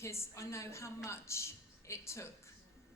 because I know how much it took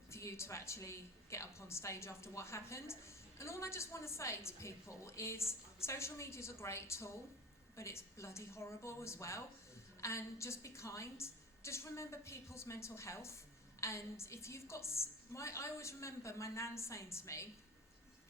for you to actually get up on stage after what happened. And all I just want to say to people is social media is a great tool, but it's bloody horrible as well. And just be kind. Just remember people's mental health. And if you've got, I always remember my nan saying to me,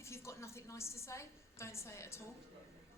if you've got nothing nice to say, don't say it at all.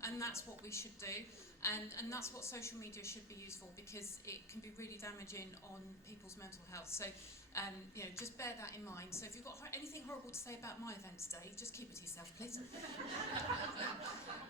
And that's what we should do. And that's what social media should be used for, because it can be really damaging on people's mental health. So, just bear that in mind. So if you've got anything horrible to say about my event today, just keep it to yourself, please.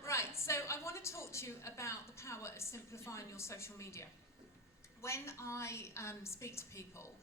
Right, so I want to talk to you about the power of simplifying your social media. When I speak to people,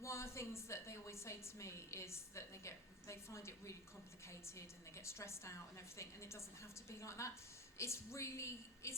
one of the things that they always say to me is that they find it really complicated and they get stressed out and everything, and it doesn't have to be like that. It's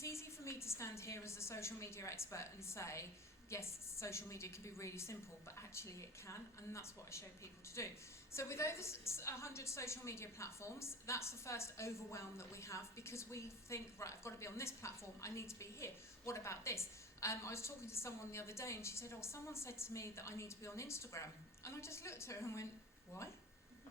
easy for me to stand here as a social media expert and say, yes, social media can be really simple, but actually it can, and that's what I show people to do. So with over 100 social media platforms, that's the first overwhelm that we have, because we think, right, I've got to be on this platform, I need to be here. What about this? I was talking to someone the other day and she said, oh, someone said to me that I need to be on Instagram. And I just looked at her and went, why? I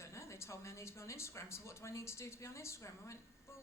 don't know, they told me I need to be on Instagram, so what do I need to do to be on Instagram? I went, well,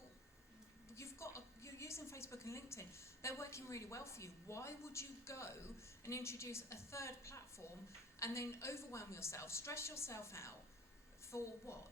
you're using Facebook and LinkedIn. They're working really well for you. Why would you go and introduce a third platform and then overwhelm yourself, stress yourself out for what?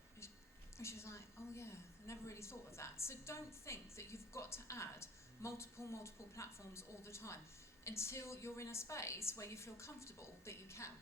And she was like, oh yeah, I never really thought of that. So don't think that you've got to add multiple platforms all the time until you're in a space where you feel comfortable that you can.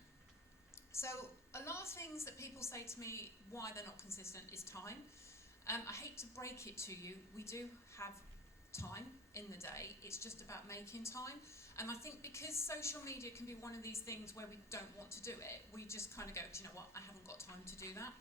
So a lot of things that people say to me why they're not consistent is time. I hate to break it to you, we do have time in the day, it's just about making time. And I think because social media can be one of these things where we don't want to do it, we just kind of go, do you know what, I haven't got time to do that.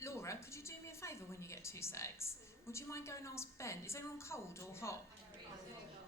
Laura, could you do me a favour when you get 2 secs? Would you mind going and ask Ben, is anyone cold or hot?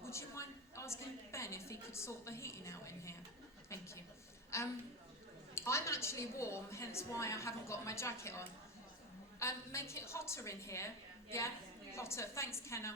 Would you mind asking Ben if he could sort the heating out in here? Thank you. I'm actually warm, hence why I haven't got my jacket on. Make it hotter in here. Yeah, hotter. Thanks, Kenna.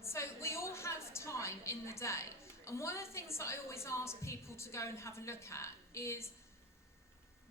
So we all have time in the day. And one of the things that I always ask people to go and have a look at is,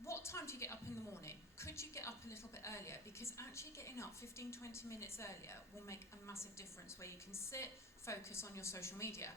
what time do you get up in the morning? Could you get up a little bit earlier? Because actually getting up 15-20 minutes earlier will make a massive difference where you can sit, focus on your social media.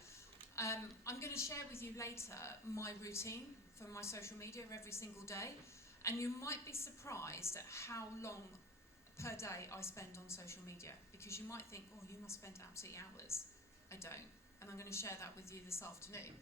I'm going to share with you later my routine for my social media every single day. And you might be surprised at how long per day I spend on social media, because you might think, oh, you must spend absolutely hours. I don't, and I'm going to share that with you this afternoon.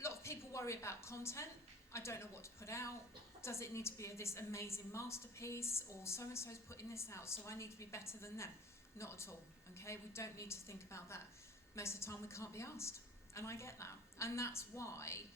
A lot of people worry about content. I don't know what to put out. Does it need to be this amazing masterpiece, or so-and-so's putting this out, so I need to be better than them? Not at all, okay? We don't need to think about that. Most of the time we can't be asked, and I get that. And that's why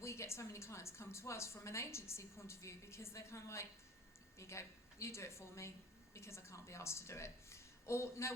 we get so many clients come to us from an agency point of view, because they're kind of like, you go, you do it for me, because I can't be asked to do it. Or no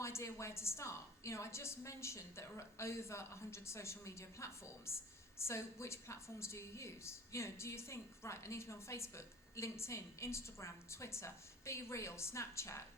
idea where to start. I just mentioned there are over 100 social media platforms. So which platforms do you use? Do you think, right, I need to be on Facebook, LinkedIn, Instagram, Twitter, Be Real, Snapchat,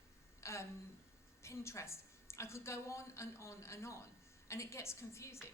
Pinterest? I could go on and on and on, and it gets confusing.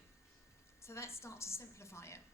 So let's start to simplify it.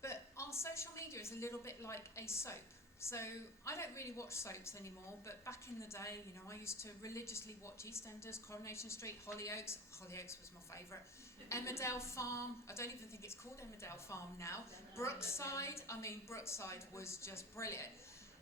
But our social media is a little bit like a soap. So I don't really watch soaps anymore, but back in the day, I used to religiously watch EastEnders, Coronation Street, Hollyoaks. Hollyoaks was my favourite. Emmerdale Farm. I don't even think it's called Emmerdale Farm now. Brookside. Brookside was just brilliant.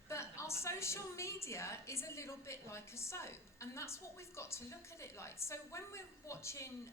But our social media is a little bit like a soap, and that's what we've got to look at it like. So when we're watching,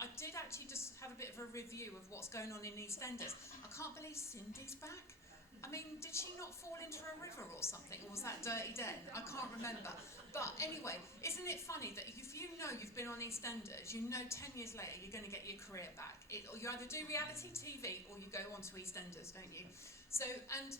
I did actually just have a bit of a review of what's going on in EastEnders. I can't believe Cindy's back. Did she not fall into a river or something? Or was that Dirty Den? I can't remember. But anyway, isn't it funny that if you've been on EastEnders, 10 years later you're going to get your career back. Or you either do reality TV or you go on to EastEnders, don't you? So, and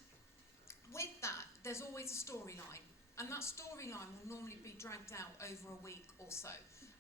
with that, there's always a storyline. And that storyline will normally be dragged out over a week or so.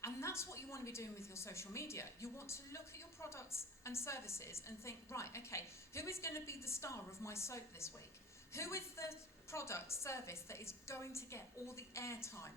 And that's what you want to be doing with your social media. You want to look at your products and services and think, right, okay, who is going to be the star of my soap this week? Who is the product, service that is going to get all the airtime?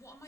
What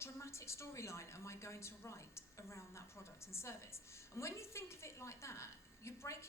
dramatic storyline am I going to write around that product and service? And when you think of it like that, you break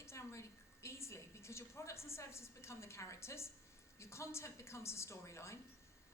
because your products and services become the characters, your content becomes the storyline,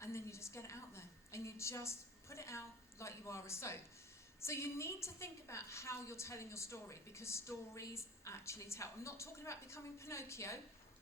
and then you just get it out there and you just put it out like you are a soap. So you need to think about how you're telling your story, because stories actually tell. I'm not talking about becoming Pinocchio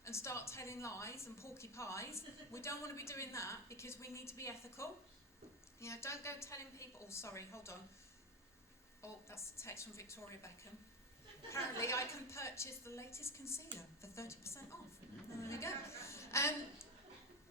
and start telling lies and porky pies. We don't want to be doing that, because we need to be ethical. You know, don't go telling people, oh sorry, hold on. Oh, that's a text from Victoria Beckham. Apparently I can purchase the latest concealer for 30% off. There we go.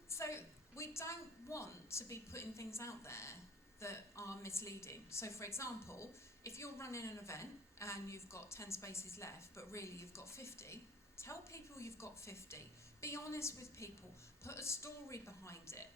So we don't want to be putting things out there that are misleading. So for example, if you're running an event and you've got 10 spaces left, but really you've got 50, tell people you've got 50. Be honest with people. Put a story behind it.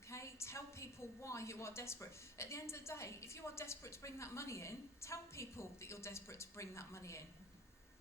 Okay? Tell people why you are desperate. At the end of the day, if you are desperate to bring that money in, tell people that you're desperate to bring that money in.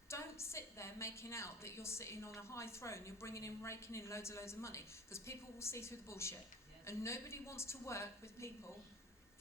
Don't sit there making out that you're sitting on a high throne, you're raking in loads and loads of money, because people will see through the bullshit. Yes. And nobody wants to work with people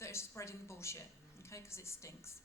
that are spreading the bullshit, okay, because it stinks.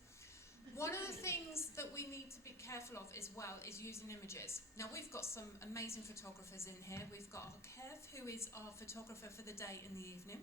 One of the things that we need to be careful of as well is using images. Now, we've got some amazing photographers in here. We've got Kev, who is our photographer for the day and the evening.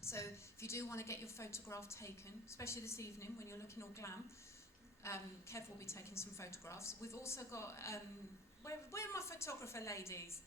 So if you do want to get your photograph taken, especially this evening when you're looking all glam, Kev will be taking some photographs. We've also got, where are my photographer ladies?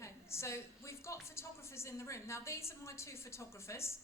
Okay, so we've got photographers in the room. Now, these are my two photographers.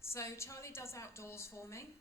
So Charlie does outdoors for me,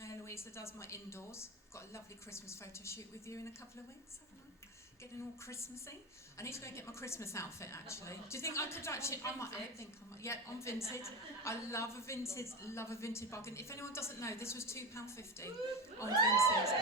and Louisa does my indoors. Got a lovely Christmas photo shoot with you in a couple of weeks, haven't I? Getting all Christmassy. I need to go and get my Christmas outfit, actually. Do you think I could actually, I think I might, yeah, I'm vintage. I love a vintage bargain. If anyone doesn't know, this was £2.50 on vintage.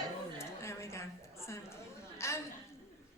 There we go.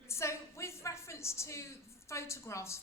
So with reference to photographs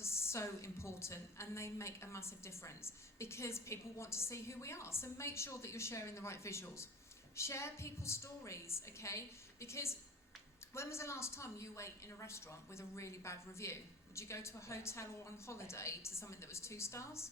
are so important, and they make a massive difference, because people want to see who we are. So make sure that you're sharing the right visuals. Share people's stories, okay? Because when was the last time you ate in a restaurant with a really bad review? Would you go to a hotel or on holiday to something that was 2 stars?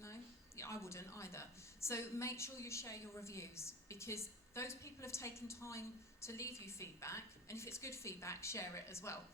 No? Yeah, I wouldn't either. So make sure you share your reviews, because those people have taken time to leave you feedback, and if it's good feedback, share it as well.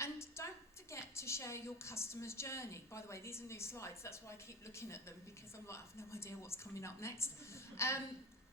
And don't forget to share your customer's journey. By the way, these are new slides, that's why I keep looking at them, because I'm like, I have no idea what's coming up next.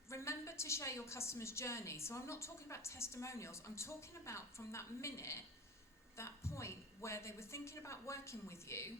Remember to share your customer's journey. So I'm not talking about testimonials, I'm talking about from that minute, that point where they were thinking about working with you,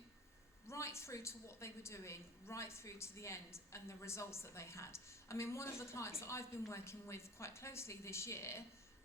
right through to what they were doing, right through to the end, and the results that they had. I mean, one of the clients that I've been working with quite closely this year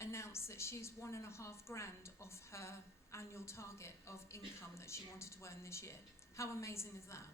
announced that she's £1,500 off her annual target of income that she wanted to earn this year. How amazing is that?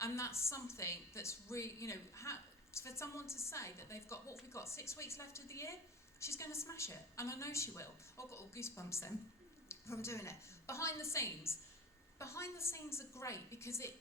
And that's something that's really, you know, for someone to say that they've got, what have we got, 6 weeks left of the year? She's going to smash it, and I know she will. I've got all goosebumps then from doing it. Behind the scenes are great, because it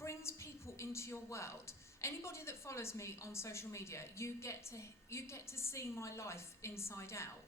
brings people into your world. Anybody that follows me on social media, you get to see my life inside out.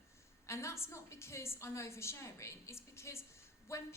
And that's not because I'm oversharing, it's because when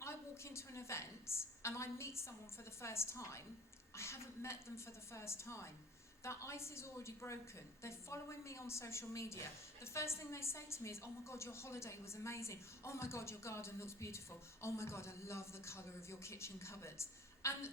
I walk into an event and I meet someone for the first time, I haven't met them for the first time. That ice is already broken. They're following me on social media. The first thing they say to me is, oh my God, your holiday was amazing. Oh my God, your garden looks beautiful. Oh my God, I love the colour of your kitchen cupboards. And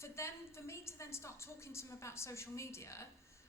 for me to then start talking to them about social media,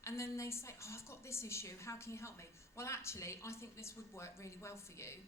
and then they say, oh, I've got this issue, how can you help me? Well, actually, I think this would work really well for you.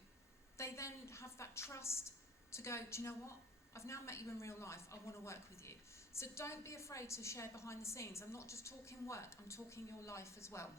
They then have that trust to go, do you know what? I've now met you in real life, I want to work with you. So don't be afraid to share behind the scenes. I'm not just talking work, I'm talking your life as well.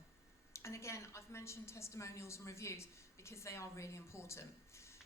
And again, I've mentioned testimonials and reviews because they are really important.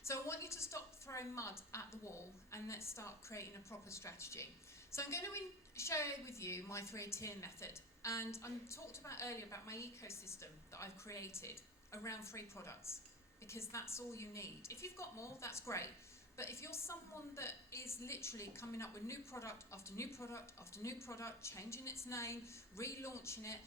So I want you to stop throwing mud at the wall and let's start creating a proper strategy. So I'm going to share with you my 3-tier method. And I talked about earlier about my ecosystem that I've created around 3 products, because that's all you need. If you've got more, that's great. But if you're someone that is literally coming up with new product after new product after new product, changing its name, relaunching it,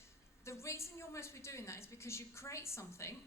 the reason you're mostly doing that is because you create something,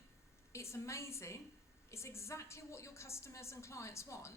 it's amazing, it's exactly what your customers and clients want,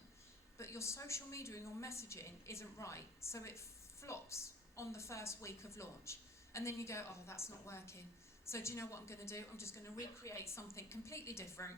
but your social media and your messaging isn't right, so it flops on the first week of launch. And then you go, oh, that's not working. So do you know what I'm going to do? I'm just going to recreate something completely different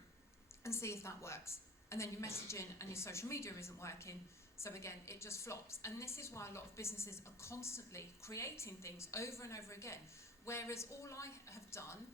and see if that works. and then your messaging and your social media isn't working. So again, it just flops. And this is why a lot of businesses are constantly creating things over and over again. Whereas all I have done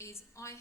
is my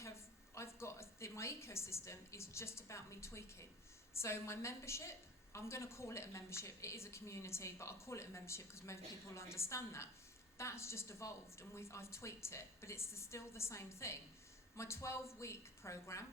ecosystem is just about me tweaking. So my membership, I'm going to call it a membership. It is a community, but I'll call it a membership because most people will understand that. That's just evolved, and I've tweaked it, but it's still the same thing. My 12-week program,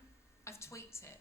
I've tweaked it.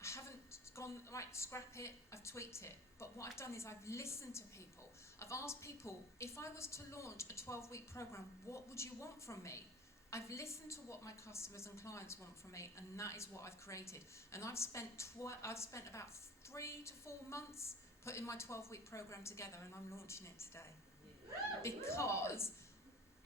I haven't gone, right, scrap it, I've tweaked it. But what I've done is I've listened to people. I've asked people, if I was to launch a 12-week program, what would you want from me? I've listened to what my customers and clients want from me, and that is what I've created. And I've spent about 3 to 4 months putting my 12-week program together, and I'm launching it today. Because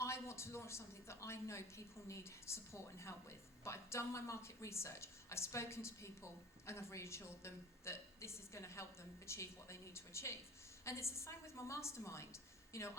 I want to launch something that I know people need support and help with. But I've done my market research, I've spoken to people, and I've reassured them that this is going to help them achieve what they need to achieve. And it's the same with my mastermind. You know,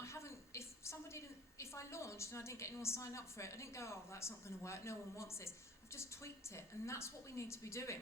if I launched and I didn't get anyone sign up for it, I didn't go, oh, that's not going to work, no one wants this. I've just tweaked it, and that's what we need to be doing.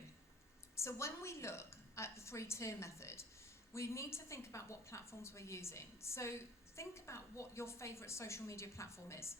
So when we look at the 3-tier method, we need to think about what platforms we're using. So think about what your favourite social media platform is.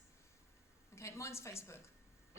Okay, mine's Facebook.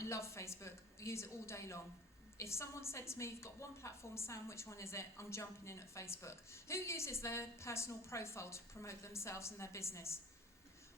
Love Facebook, use it all day long. If someone said to me, you've got one platform, Sam, which one is it? I'm jumping in at Facebook. Who uses their personal profile to promote themselves and their business?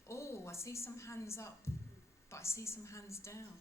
Oh, I see some hands up, but I see some hands down.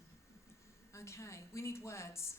Okay, we need words.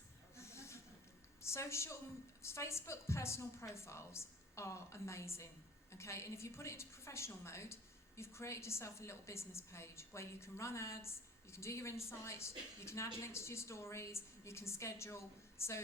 Facebook personal profiles are amazing. Okay, and if you put it into professional mode, you've created yourself a little business page where you can run ads, you can do your insights, you can add links to your stories, you can schedule. So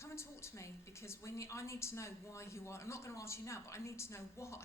come and talk to me, because I need to know why you are. I'm not going to ask you now, but I need to know why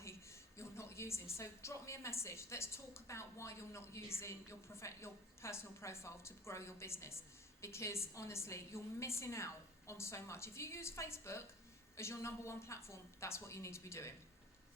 you're not using. So drop me a message. Let's talk about why you're not using your personal profile to grow your business. Because honestly, you're missing out on so much. If you use Facebook as your #1 platform, that's what you need to be doing.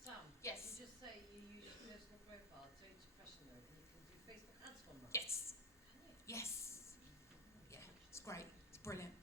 Sam, yes. You just say you use your personal profile to professional and you can do Facebook ads from that. Yes. Yes. Yeah, it's great. It's brilliant.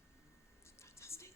It's fantastic.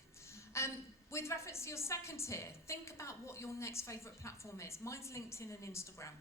With reference to your second tier, think about what your next favourite platform is. Mine's LinkedIn and Instagram.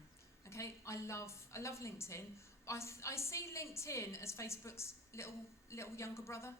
Okay, I love LinkedIn. I see LinkedIn as Facebook's little younger brother.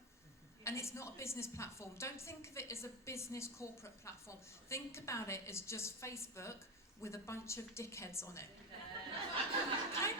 And it's not a business platform. Don't think of it as a business corporate platform. Think about it as just Facebook with a bunch of dickheads on it. Okay?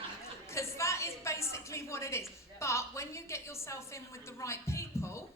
Because that is basically what it is. But when you get yourself in with the right people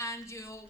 and you're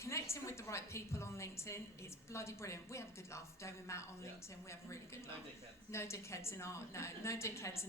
connecting with the right people on LinkedIn, it's bloody brilliant. We have a good laugh, don't we, Matt, on LinkedIn? We have a really good laugh. No dickheads in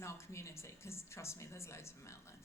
our community, because trust me, there's loads of them out there.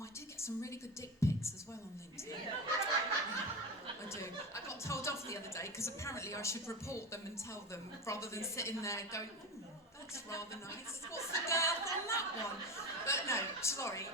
I do get some really good dick pics as well on LinkedIn. I do. I got told off the other day because apparently I should report them and tell them rather than sitting there going, oh, that's rather nice. What's the girth on that one? But no, sorry.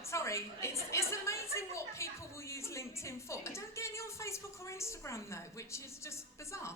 It's amazing what people will use LinkedIn for. I don't get any on Facebook or Instagram though, which is just bizarre.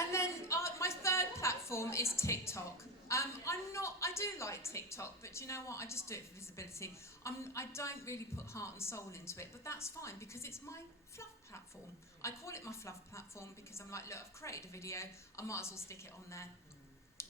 And then my third platform is TikTok. I do like TikTok, but you know what? I just do it for visibility. I don't really put heart and soul into it, but that's fine because it's my fluff platform. I call it my fluff platform because I'm like, look, I've created a video, I might as well stick it on there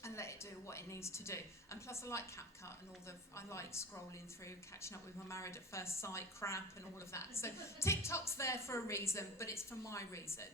and let it do what it needs to do. And plus I like CapCut and I like scrolling through, catching up with my Married at First Sight crap and all of that. So TikTok's there for a reason, but it's for my reason.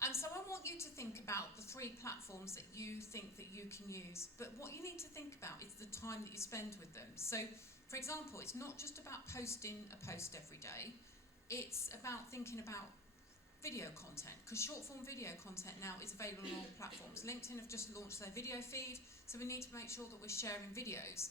And so I want you to think about the 3 platforms that you think that you can use. But what you need to think about is the time that you spend with them. So, for example, it's not just about posting a post every day. It's about thinking about video content, because short-form video content now is available on all platforms. LinkedIn have just launched their video feed, so we need to make sure that we're sharing videos.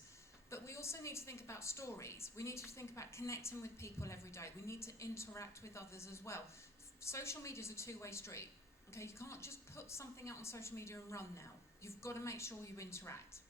But we also need to think about stories. We need to think about connecting with people every day. We need to interact with others as well. Social media is a 2-way street. Okay, you can't just put something out on social media and run now. You've got to make sure you interact.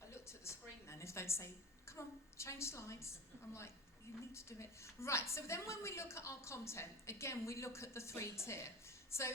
I looked at the screen then, if they'd say, come on, change slides. I'm like, you need to do it. Right, so then when we look at our content, again, we look at the 3 tier. So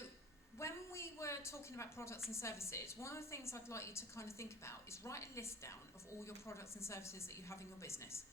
when we were talking about products and services, one of the things I'd like you to kind of think about is write a list down of all your products and services that you have in your business.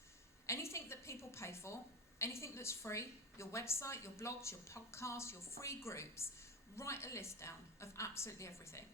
Anything that people pay for, anything that's free, your website, your blogs, your podcasts, your free groups, write a list down of absolutely everything.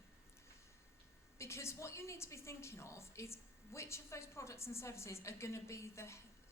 Because what you need to be thinking of is which of those products and services are going to be the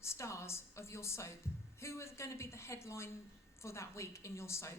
stars of your soap. Who are going to be the headline for that week in your soap?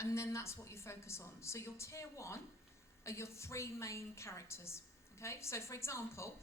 And then that's what you focus on. So your tier 1 are your 3 main characters. Okay, so for example,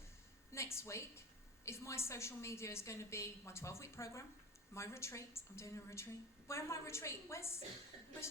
next week, if my social media is going to be my 12-week program, my retreat, I'm doing a retreat. Where am I retreat? Where's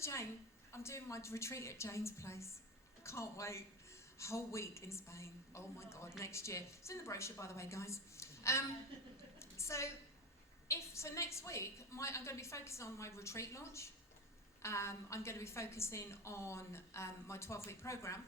Jane? I'm doing my retreat at Jane's place. Can't wait. Whole week in Spain. Oh my God, next year. It's in the brochure, by the way, guys. So next week, I'm going to be focusing on my retreat launch. I'm going to be focusing on my 12-week program,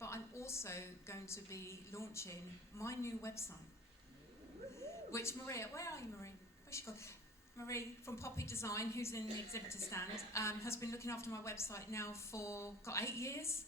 but I'm also going to be launching my new website, which Maria, where are you, Marie? Where's she gone? Marie from Poppy Design, who's in the exhibitor stand, has been looking after my website now for 8 years,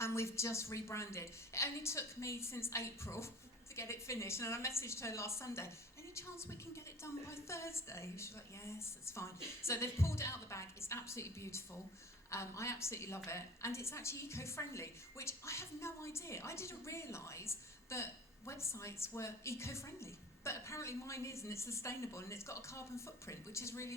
and we've just rebranded. It only took me since April to get it finished, and I messaged her last Sunday, any chance we can get it done by Thursday? She's like, yes, it's fine. So they've pulled it out of the bag. It's absolutely beautiful. I absolutely love it, and it's actually eco-friendly, which I have no idea. I didn't realise that websites were eco-friendly. But apparently mine is, and it's sustainable, and it's got a carbon footprint, which is really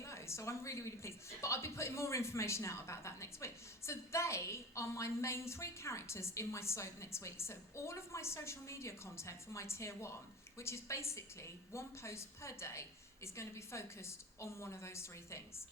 low. So I'm really, really pleased. But I'll be putting more information out about that next week. So they are my main 3 characters in my soap next week. So all of my social media content for my tier 1, which is basically 1 post per day, is going to be focused on one of those 3 things.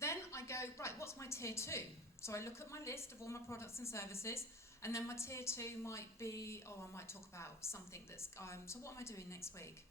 Then I go, right, what's my tier 2? So I look at my list of all my products and services, and then my tier 2 might be, I might talk about something that's, so what am I doing next week?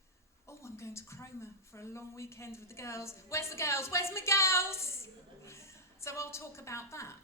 Oh, I'm going to Cromer for a long weekend with the girls. Where's the girls? Where's my girls? So I'll talk about that.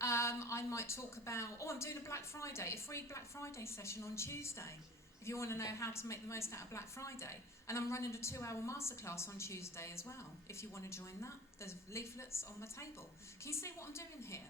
I might talk about, I'm doing a Black Friday, a free Black Friday session on Tuesday, if you want to know how to make the most out of Black Friday. And I'm running a 2-hour masterclass on Tuesday as well, if you want to join that. There's leaflets on the table. Can you see what I'm doing here?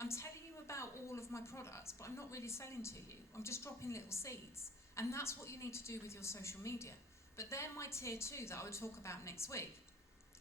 I'm telling you about all of my products, but I'm not really selling to you. I'm just dropping little seeds. And that's what you need to do with your social media. But they're my tier 2 that I will talk about next week.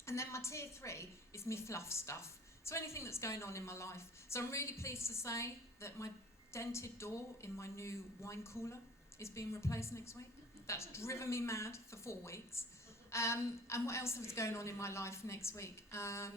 And then my tier 3 is me fluff stuff. So anything that's going on in my life. So I'm really pleased to say that my dented door in my new wine cooler is being replaced next week. That's driven me mad for 4 weeks. And what else is going on in my life next week? I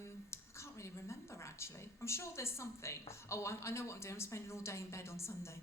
can't really remember, actually. I'm sure there's something. I know what I'm doing. I'm spending all day in bed on Sunday,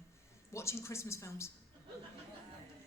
watching Christmas films.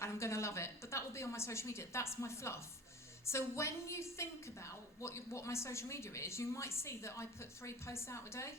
And I'm going to love it. But that will be on my social media. That's my fluff. So when you think about what my social media is, you might see that I put 3 posts out a day.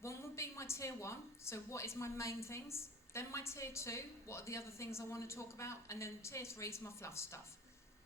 One would be my tier 1. So what is my main things? Then my tier 2, what are the other things I want to talk about? And then tier 3 is my fluff stuff.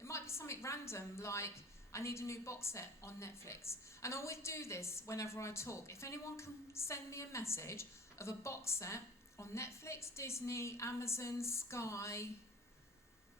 It might be something random, like I need a new box set on Netflix. And I always do this whenever I talk. If anyone can send me a message of a box set on Netflix, Disney, Amazon, Sky,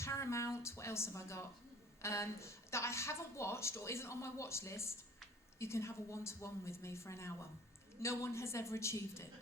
Paramount, what else have I got? That I haven't watched or isn't on my watch list, you can have a one-to-one with me for an hour. No one has ever achieved it.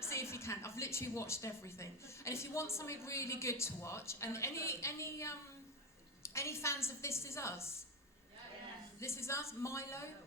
See if you can. I've literally watched everything. And if you want something really good to watch, and any fans of This Is Us? Yes. This Is Us. Milo,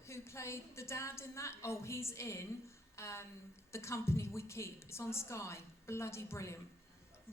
who played the dad in that. He's in The Company We Keep. It's on Sky. Bloody brilliant.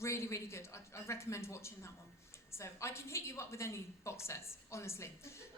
Really, really good. I recommend watching that one. So I can hit you up with any box sets, honestly.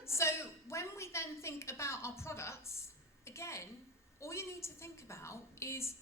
So when we then think about our products, again, all you need to think about is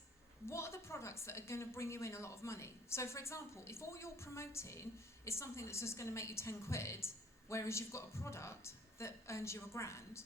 what are the products that are going to bring you in a lot of money. So for example, if all you're promoting is something that's just going to make you 10 quid, whereas you've got a product that earns you £1,000,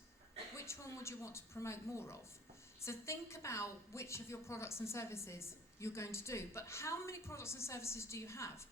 which one would you want to promote more of? So think about which of your products and services you're going to do. But how many products and services do you have?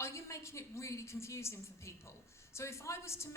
Are you making it really confusing for people? So if I was to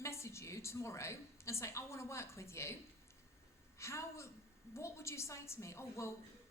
message you tomorrow and say, I want to work with you, what would you say to me?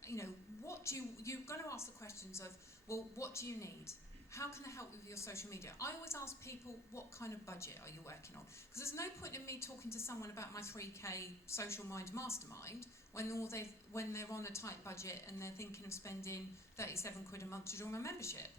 You're going to ask the questions of, what do you need? How can I help with your social media? I always ask people, what kind of budget are you working on? Because there's no point in me talking to someone about my 3K social mind mastermind when they're on a tight budget and they're thinking of spending 37 quid a month to join my membership.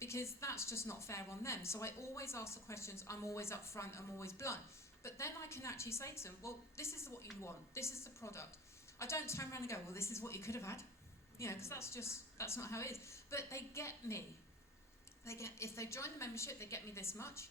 Because that's just not fair on them. So I always ask the questions, I'm always upfront, I'm always blunt. But then I can actually say to them, well, this is what you want, this is the product. I don't turn around and go, well, this is what you could have had, because that's not how it is. But they get me. If they join the membership, they get me this much.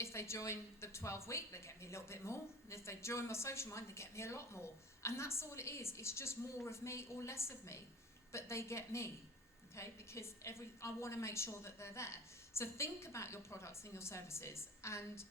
If they join the 12-week, they get me a little bit more. And if they join my social mind, they get me a lot more. And that's all it is. It's just more of me or less of me. But they get me, okay? Because I want to make sure that they're there. So think about your products and your services and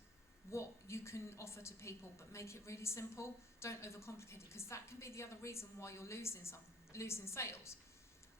what you can offer to people, but make it really simple. Don't overcomplicate it, because that can be the other reason why you're losing sales.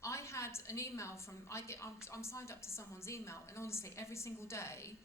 I had an email I'm signed up to someone's email, and honestly, every single day,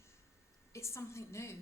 it's something new.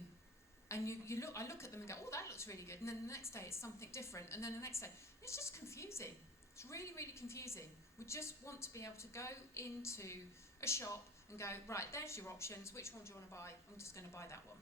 And I look at them and go, oh, that looks really good. And then the next day, it's something different. And then the next day, it's just confusing. It's really, really confusing. We just want to be able to go into a shop and go, right, there's your options. Which one do you want to buy? I'm just going to buy that one.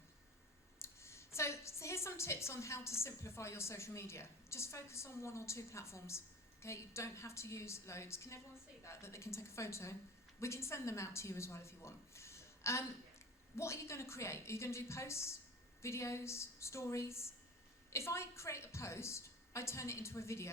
So here's some tips on how to simplify your social media. Just focus on one or two platforms. Okay, you don't have to use loads. Can everyone see that they can take a photo? We can send them out to you as well if you want. What are you going to create? Are you going to do posts, videos, stories? If I create a post, I turn it into a video,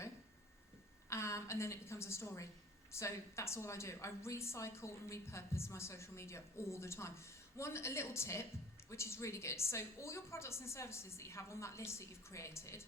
and then it becomes a story. So that's all I do. I recycle and repurpose my social media all the time. A little tip, which is really good. So all your products and services that you have on that list that you've created,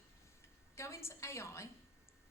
go into AI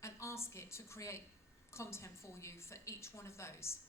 and ask it to create content for you for each one of those.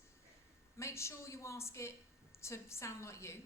Make sure you ask it to sound like you.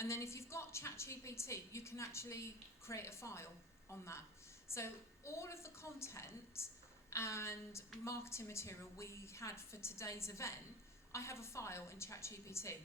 And then if you've got ChatGPT, you can actually create a file on that. So all of the content and marketing material we had for today's event, I have a file in ChatGPT.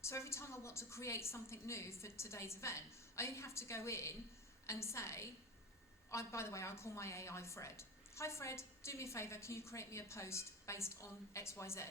So every time I want to create something new for today's event, I only have to go in and say, by the way, I call my AI Fred. Hi Fred, do me a favour, can you create me a post based on XYZ?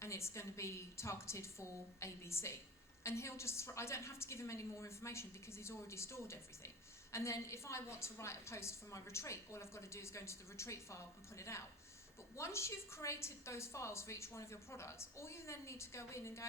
And it's going to be targeted for ABC. And he'll I don't have to give him any more information because he's already stored everything. And then if I want to write a post for my retreat, all I've got to do is go into the retreat file and put it out. But once you've created those files for each one of your products, all you then need to go in and go,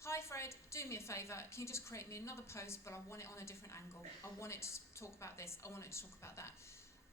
hi Fred, do me a favour, can you just create me another post, but I want it on a different angle. I want it to talk about this, I want it to talk about that.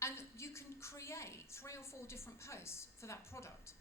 And you can create 3 or 4 different posts for that product.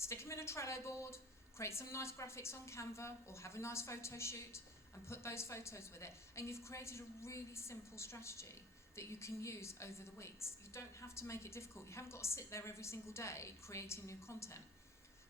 Stick them in a Trello board, create some nice graphics on Canva, or have a nice photo shoot, and put those photos with it. And you've created a really simple strategy that you can use over the weeks. You don't have to make it difficult. You haven't got to sit there every single day creating new content.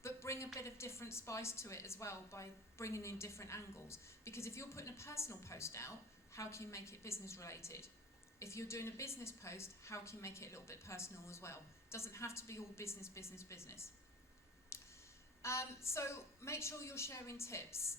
But bring a bit of different spice to it as well by bringing in different angles. Because if you're putting a personal post out, how can you make it business related? If you're doing a business post, how can you make it a little bit personal as well? It doesn't have to be all business, business, business. So make sure you're sharing tips.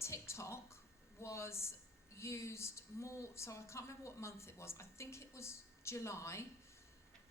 TikTok was used more, so I can't remember what month it was. I think it was July,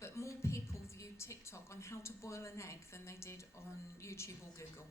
but more people viewed TikTok on how to boil an egg than they did on YouTube or Google.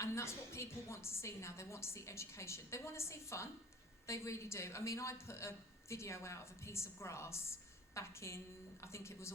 And that's what people want to see now. They want to see education. They want to see fun. They really do. I mean, I put a video out of a piece of grass back in, I think it was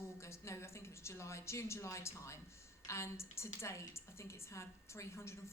June, July time. And to date, I think it's had 340,000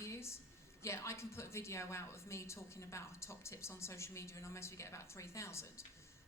views. Yeah, I can put a video out of me talking about top tips on social media and I mostly get about 3,000.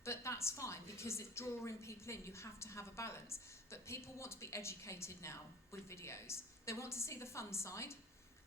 But that's fine because it's drawing people in. You have to have a balance. But people want to be educated now with videos. They want to see the fun side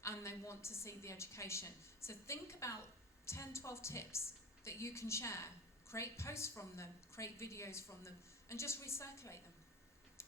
and they want to see the education. So think about 10, 12 tips that you can share. Create posts from them, create videos from them, and just recirculate them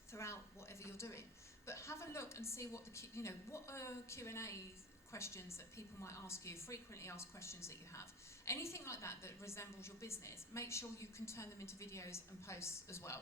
throughout whatever you're doing. But have a look and see what what are Q&A questions that people might ask you, frequently asked questions that you have. Anything like that that resembles your business, make sure you can turn them into videos and posts as well.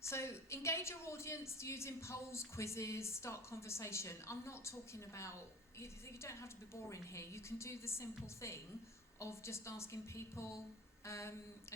So engage your audience using polls, quizzes, start conversation. I'm not talking about, you don't have to be boring here. You can do the simple thing of just asking people,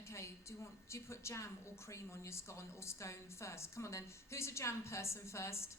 okay, do you put jam or cream on your scone or scone first? Come on then, who's a jam person first?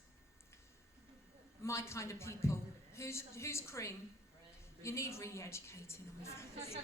My kind of people. Who's cream? You need re-educating on this.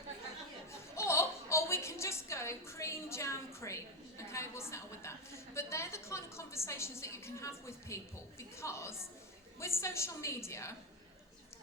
Or we can just go cream, jam, cream. Okay, we'll settle with that. But they're the kind of conversations that you can have with people, because with social media,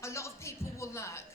a lot of people will lurk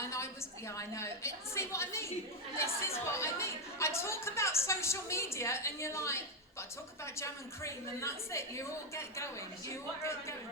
And I was, yeah, I know. See what I mean? This is what I mean. I talk about social media and you're like, but I talk about jam and cream and that's it. You all get going. You all get going.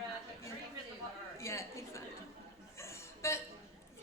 Yeah, exactly. But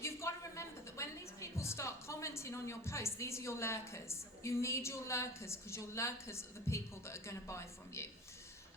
you've got to remember that when these people start commenting on your posts, these are your lurkers. You need your lurkers because your lurkers are the people that are going to buy from you.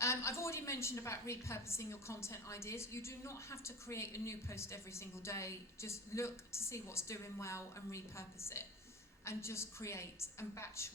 I've already mentioned about repurposing your content ideas. You do not have to create a new post every single day. Just look to see what's doing well and repurpose it. And just create and batch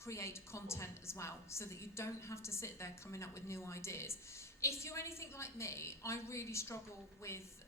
create content as well so that you don't have to sit there coming up with new ideas. If you're anything like me, I really struggle with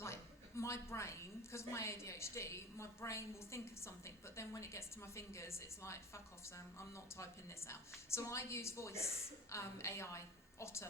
like my brain, because of my ADHD, my brain will think of something, but then when it gets to my fingers, it's like, fuck off, Sam, I'm not typing this out. So I use voice AI, Otter,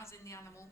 as in the animal.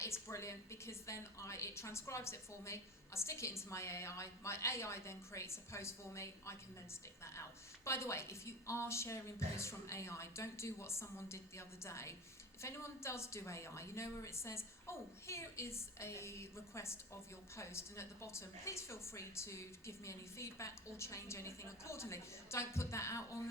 It's brilliant because then it transcribes it for me. I stick it into my AI then creates a post for me, I can then stick that out. By the way, if you are sharing posts from AI, don't do what someone did the other day. If anyone does do AI, you know where it says, oh, here is a request of your post, and at the bottom, please feel free to give me any feedback or change anything accordingly. Don't put that out on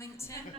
LinkedIn.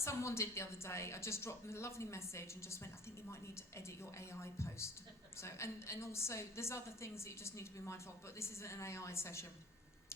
Someone did the other day. I just dropped them a lovely message and just went, I think you might need to edit your AI post. So, and also, there's other things that you just need to be mindful of, but this isn't an AI session,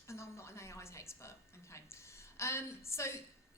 and I'm not an AI expert, okay? So,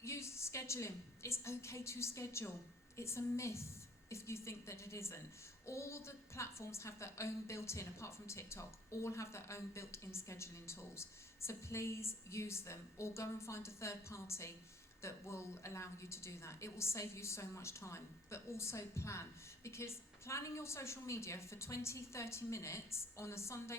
use scheduling. It's okay to schedule. It's a myth if you think that it isn't. All the platforms have their own built-in, apart from TikTok, all have their own built-in scheduling tools. So please use them, or go and find a third party that will allow you to do that. It will save you so much time, but also plan. Because planning your social media for 20, 30 minutes on a Sunday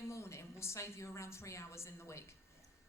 morning will save you around 3 hours in the week.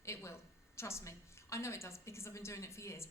It will, trust me. I know it does because I've been doing it for years.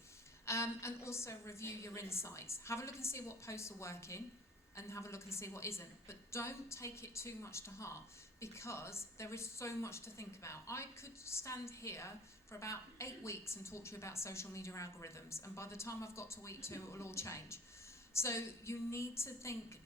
And also review your insights. Have a look and see what posts are working and have a look and see what isn't. But don't take it too much to heart because there is so much to think about. I could stand here for about 8 weeks and talk to you about social media algorithms, and by the time I've got to week 2, it will all change. So you need to think,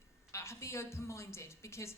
be open-minded, because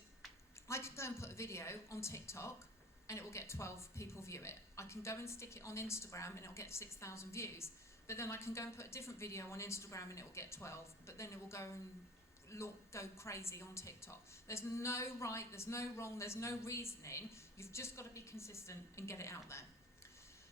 I could go and put a video on TikTok and it will get 12 people view it. I can go and stick it on Instagram and it will get 6,000 views. But then I can go and put a different video on Instagram and it will get 12. But then it will go crazy on TikTok. There's no right, there's no wrong, there's no reasoning. You've just got to be consistent and get it out there.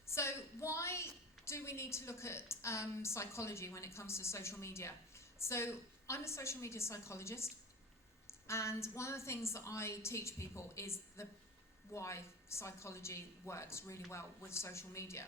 So why do we need to look at psychology when it comes to social media? So I'm a social media psychologist, and one of the things that I teach people is why psychology works really well with social media.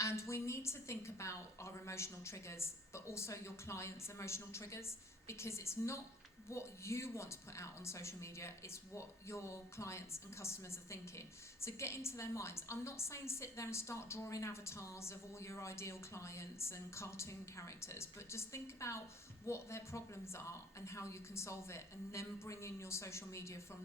And we need to think about our emotional triggers, but also your clients' emotional triggers, because it's not what you want to put out on social media, it's what your clients and customers are thinking. So get into their minds. I'm not saying sit there and start drawing avatars of all your ideal clients and cartoon characters, but just think about what their problems are and how you can solve it, and then bring in your social media from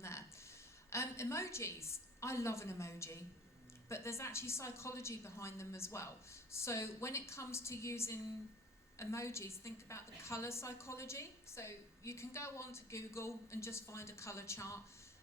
there. Emojis. I love an emoji. But there's actually psychology behind them as well. So when it comes to using emojis, think about the colour psychology. So you can go on to Google and just find a colour chart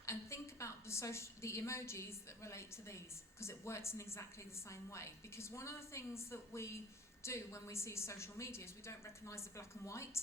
and think about the emojis that relate to these, because it works in exactly the same way. Because one of the things that we do when we see social media is we don't recognise the black and white.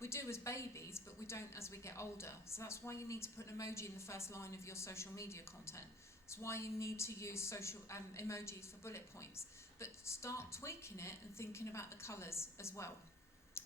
We do as babies, but we don't as we get older. So that's why you need to put an emoji in the first line of your social media content. It's why you need to use social emojis for bullet points. But start tweaking it and thinking about the colours as well,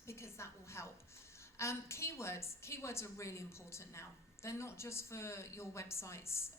because that will help. Keywords. Keywords are really important now. They're not just for your websites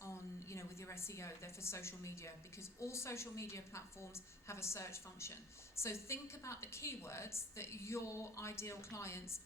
with your SEO, they're for social media, because all social media platforms have a search function. So think about the keywords that your ideal clients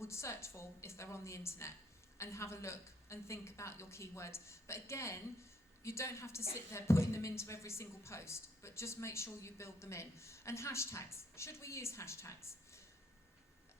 would search for if they're on the internet, and have a look and think about your keywords. But again, you don't have to sit there putting them into every single post, but just make sure you build them in. And hashtags. Should we use hashtags?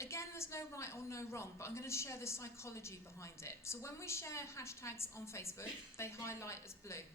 Again, there's no right or no wrong, but I'm going to share the psychology behind it. So when we share hashtags on Facebook, they highlight as blue.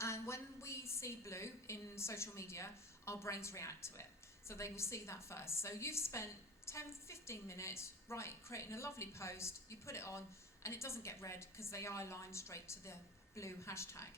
And when we see blue in social media, our brains react to it. So they will see that first. So you've spent 10, 15 minutes creating a lovely post, you put it on, and it doesn't get read because they eye line straight to the blue hashtag.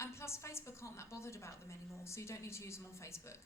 And plus, Facebook aren't that bothered about them anymore, so you don't need to use them on Facebook.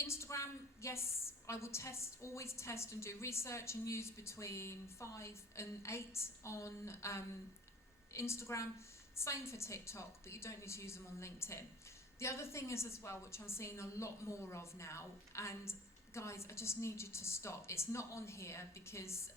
Instagram, yes, I will always test and do research and use between 5 and 8 on Instagram. Same for TikTok, but you don't need to use them on LinkedIn. The other thing is as well, which I'm seeing a lot more of now, and guys, I just need you to stop. It's not on here because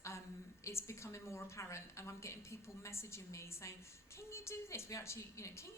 it's becoming more apparent, and I'm getting people messaging me saying, "Can you do this? We actually, can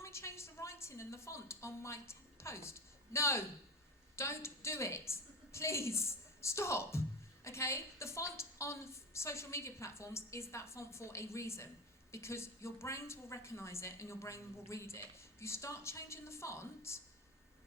I change the writing and the font on my post?" No, don't do it. Please stop. Okay, the font on social media platforms is that font for a reason, because your brains will recognise it and your brain will read it. If you start changing the font,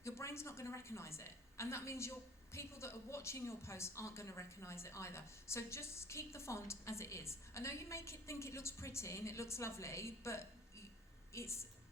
your brain's not going to recognise it, and that means your people that are watching your posts aren't going to recognise it either. So just keep the font as it is. I know you think it looks pretty and it looks lovely, but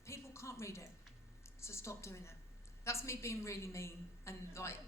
people can't read it, so stop doing it. That's me being really mean, and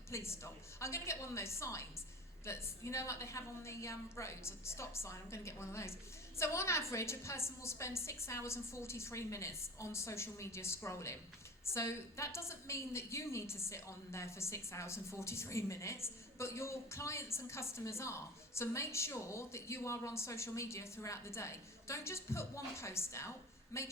please stop. I'm going to get one of those signs that's, like they have on the roads, a stop sign. I'm going to get one of those. So on average, a person will spend 6 hours and 43 minutes on social media scrolling. So that doesn't mean that you need to sit on there for 6 hours and 43 minutes, but your clients and customers are. So make sure that you are on social media throughout the day. Don't just put one post out. Make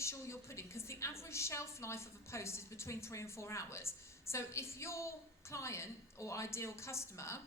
sure you're putting, because the average shelf life of a post is between 3 and 4 hours. So if your client or ideal customer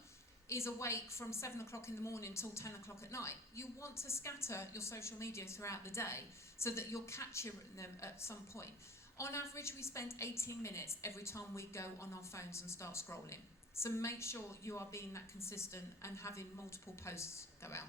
is awake from 7 o'clock in the morning till 10 o'clock at night, you want to scatter your social media throughout the day so that you're catching them at some point. On average, we spend 18 minutes every time we go on our phones and start scrolling. So make sure you are being that consistent and having multiple posts go out.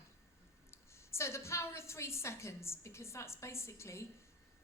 So the power of 3 seconds, because that's basically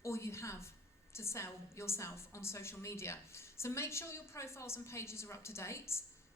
all you have to sell yourself on social media. So make sure your profiles and pages are up to date,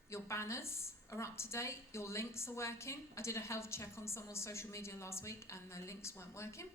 your banners are up to date, your links are working. I did a health check on someone's social media last week and their links weren't working.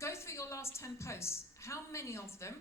Go through your last 10 posts. How many of them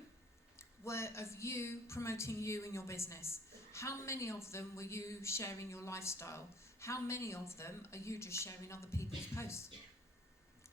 were of you promoting you and your business? How many of them were you sharing your lifestyle? How many of them are you just sharing other people's posts?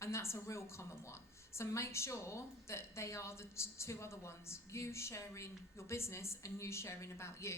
And that's a real common one. So make sure that they are the 2 other ones, you sharing your business and you sharing about you.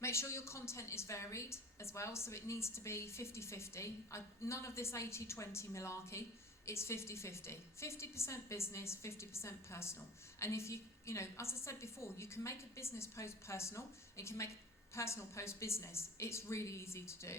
Make sure your content is varied as well, so it needs to be 50-50. None of this 80-20 malarkey. It's 50-50. 50% business, 50% personal. And if you as I said before, you can make a business post personal, and you can make a personal post business. It's really easy to do.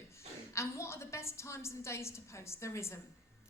And what are the best times and days to post? There isn't.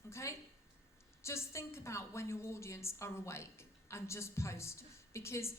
Okay? Just think about when your audience are awake and just post. Because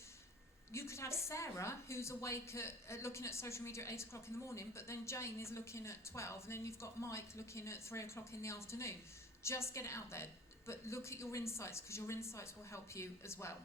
you could have Sarah, who's awake at looking at social media at 8 o'clock in the morning, but then Jane is looking at 12, and then you've got Mike looking at 3 o'clock in the afternoon. Just get it out there, but look at your insights, because your insights will help you as well.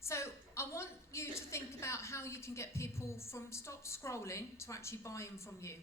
So I want you to think about how you can get people from stop scrolling to actually buying from you.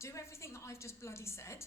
Do everything that I've just bloody said.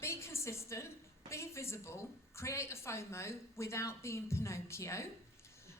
Be consistent, be visible, create a FOMO without being Pinocchio.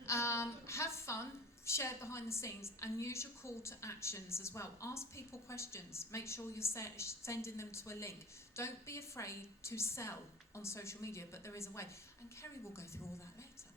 Have fun, share behind the scenes, and use your call to actions as well. Ask people questions. Make sure you're sending them to a link. Don't be afraid to sell on social media, but there is a way. And Kerry will go through all that later.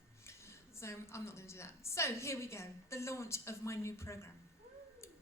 So I'm not going to do that. So here we go, the launch of my new programme.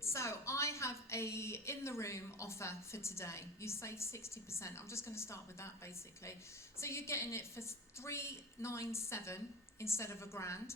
So I have a in the room offer for today. You save 60%. I'm just going to start with that basically. So you're getting it for $397 instead of $1,000.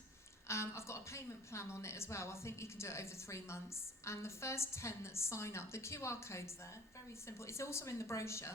I've got a payment plan on it as well. I think you can do it over 3 months. And the first 10 that sign up, the QR code's there, very simple. It's also in the brochure.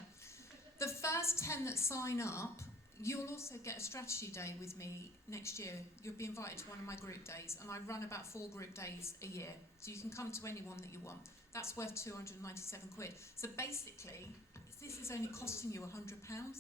The first 10 that sign up, you'll also get a strategy day with me next year. You'll be invited to one of my group days, and I run about 4 group days a year. So you can come to any one that you want. That's worth £297. So basically, this is only costing you £100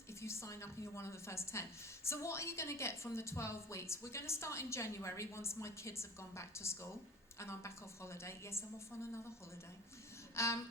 if you sign up and you're one of the first 10. So what are you going to get from the 12 weeks? We're going to start in January once my kids have gone back to school and I'm back off holiday. Yes, I'm off on another holiday.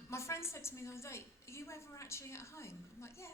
My friend said to me the other day, "Are you ever actually at home?" I'm like, "Yeah,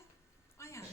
I am,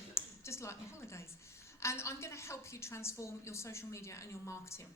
just like my holidays." And I'm going to help you transform your social media and your marketing.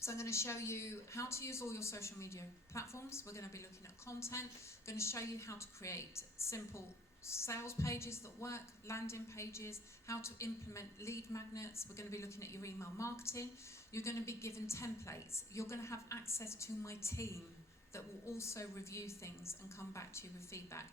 So I'm going to show you how to use all your social media platforms. We're going to be looking at content. I'm going to show you how to create simple sales pages that work, landing pages, how to implement lead magnets. We're going to be looking at your email marketing. You're going to be given templates. You're going to have access to my team that will also review things and come back to you with feedback.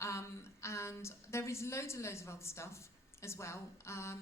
And there is loads and loads of other stuff as well.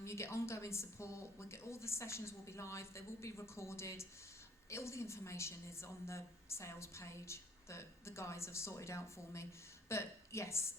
You get ongoing support. All the sessions will be live. They will be recorded. All the information is on the sales page that the guys have sorted out for me. But yes,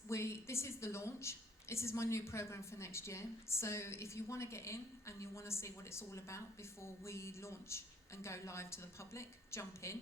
this is the launch. This is my new program for next year. So if you want to get in and you want to see what it's all about before we launch and go live to the public, jump in.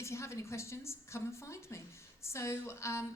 If you have any questions, come and find me. So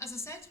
as I said,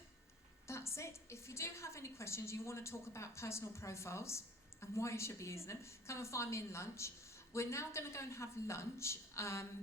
that's it. If you do have any questions, you want to talk about personal profiles and why you should be using them, come and find me in lunch. We're now going to go and have lunch,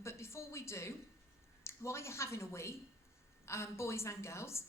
but before we do, while you're having a wee, boys and girls,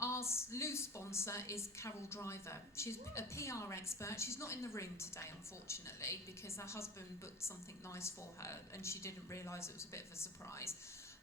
our loose sponsor is Carol Driver. She's a PR expert. She's not in the room today, unfortunately, because her husband booked something nice for her and she didn't realise it was a bit of a surprise.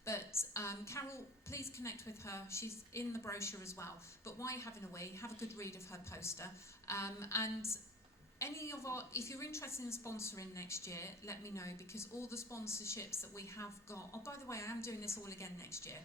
But Carol, please connect with her. She's in the brochure as well. But while you're having a wee, have a good read of her poster. And if you're interested in sponsoring next year, let me know, because all the sponsorships that we have got. Oh, by the way, I am doing this all again next year.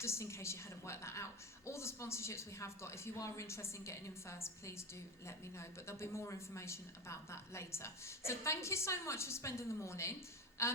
Just in case you hadn't worked that out. All the sponsorships we have got, if you are interested in getting in first, please do let me know. But there'll be more information about that later. So thank you so much for spending the morning.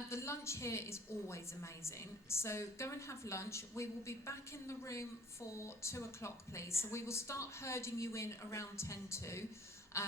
The lunch here is always amazing. So go and have lunch. We will be back in the room for 2 o'clock, please. So we will start herding you in around 10 to,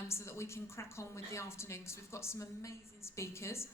so that we can crack on with the afternoon, because we've got some amazing speakers.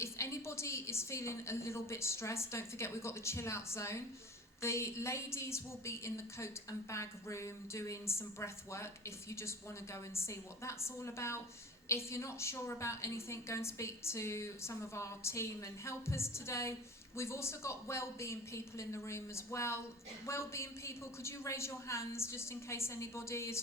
If anybody is feeling a little bit stressed, don't forget we've got the chill out zone. The ladies will be in the coat and bag room doing some breath work if you just want to go and see what that's all about. If you're not sure about anything, go and speak to some of our team and helpers today. We've also got wellbeing people in the room as well. Wellbeing people, could you raise your hands just in case anybody is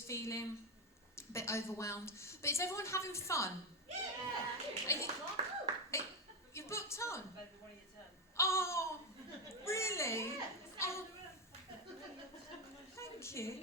feeling a bit overwhelmed? But is everyone having fun? Yeah! You booked on? Oh, really? Oh, thank you.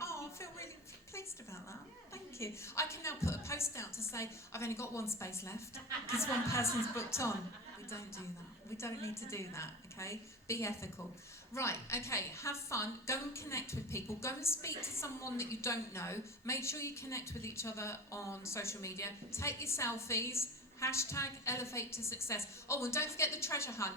Oh, I feel really pleased about that. Thank you. I can now put a post out to say I've only got one space left because one person's booked on. We don't do that. We don't need to do that, okay? Be ethical. Right, okay, have fun. Go and connect with people. Go and speak to someone that you don't know. Make sure you connect with each other on social media. Take your selfies. Hashtag elevate to success. Oh, and don't forget the treasure hunt.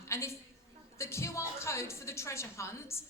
And if the QR code for the treasure hunt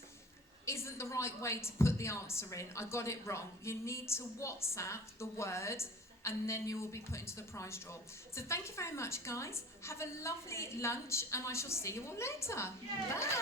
isn't the right way to put the answer in, I got it wrong. You need to WhatsApp the word and then you will be put into the prize draw. So thank you very much, guys. Have a lovely lunch and I shall see you all later. Bye.